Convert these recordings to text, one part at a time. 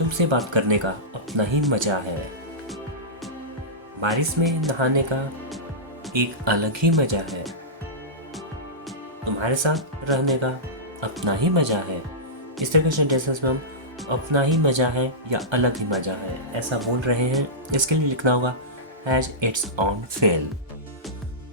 तुमसे बात करने का अपना ही मजा है। बारिश में नहाने का एक अलग ही मजा है। तुम्हारे साथ रहने का अपना ही मजा है। इस तरह के सेंटेंसेस में हम अपना ही मजा है या अलग ही मजा है ऐसा बोल रहे हैं। इसके लिए लिखना होगा हैज इट्स ऑन फेल।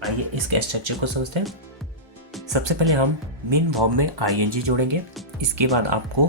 आइए इसके स्ट्रक्चर को समझते हैं। सबसे पहले हम मेन वर्ब में आईएनजी जोड़ेंगे। इसके बाद आपको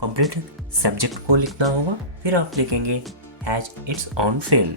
कंप्लीट सब्जेक्ट को लिखना होगा, फिर आप लिखेंगे हैज इट्स ऑन फेल।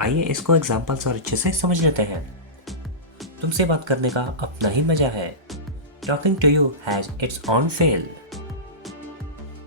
आइए इसको एग्जाम्पल्स और अच्छे से समझ लेते हैं। तुमसे बात करने का अपना ही मजा है। Talking to you has its own feel.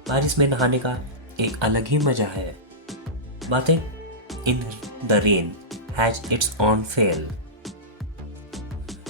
बारिश में नहाने का एक अलग ही मजा है। बातें in the rain has its own fail.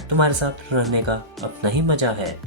तुम्हारे साथ रहने का अपना ही मजा है।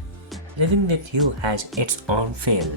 Living with you has its own fail.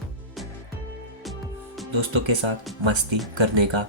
दोस्तों के साथ मस्ती करने का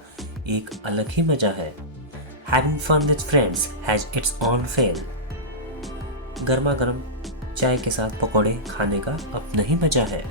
एक अलग ही मजा है। Having fun with friends has its own feel. गर्मा गर्म चाय के साथ पकौड़े खाने का अपना ही मजा है।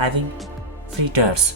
Having fritters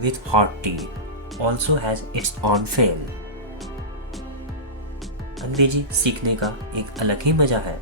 with hot tea also has its own feel. अंग्रेजी सीखने का एक अलग ही मजा है।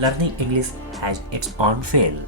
Learning English has its own feel.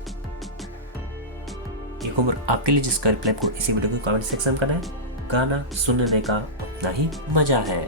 एक होमवर्क आपके लिए जिसका रिप्लाई को इसी वीडियो के कमेंट सेक्शन में करना है। गाना सुनने का अपना ही मजा है।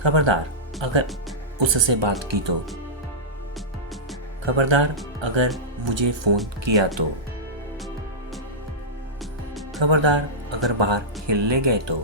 खबरदार अगर उससे बात की तो। खबरदार अगर मुझे फोन किया तो। खबरदार अगर बाहर खेलने गए तो।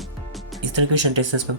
इस तरह के सेंटेंसेस में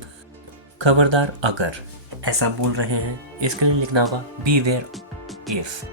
खबरदार अगर ऐसा बोल रहे हैं। इसके लिए लिखना होगा बी वेयर इफ।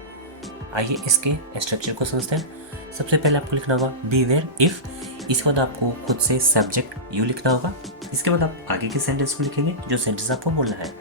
आइए इसके स्ट्रक्चर को समझते हैं। सबसे पहले आपको लिखना होगा बी वेयर इफ। इसके बाद आपको खुद से सब्जेक्ट यू लिखना होगा। इसके बाद आप आगे के सेंटेंस को लिखेंगे जो सेंटेंस आपको बोलना है।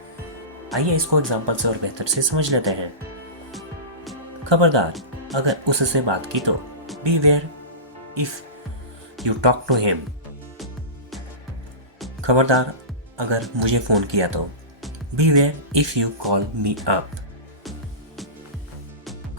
आइए इसको एग्जाम्पल से और बेहतर से समझ लेते हैं। खबरदार अगर उससे बात की तो। Beware if you talk to him. खबरदार अगर मुझे फोन किया तो। Beware if you call me up.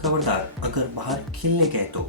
खबरदार अगर बाहर खेलने गए तो।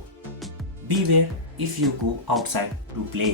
Beware if you go outside to play.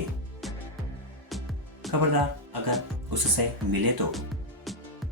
खबरदार अगर उससे मिले तो।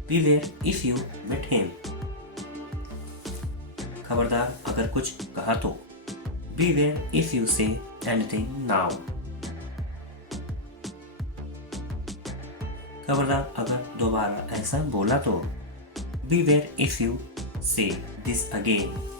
Beware if you met him. खबरदार अगर कुछ कहा तो। Beware if you say anything now. खबरदार अगर दोबारा ऐसा बोला तो। बी वेयर इफ यू से दिस अगेन।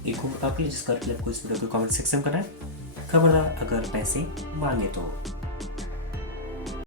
एक होमवर्क आपके लिए जिसका रिप्लाई को इस वीडियो के कमेंट सेक्शन में करना है। खबरदार अगर पैसे मांगे तो।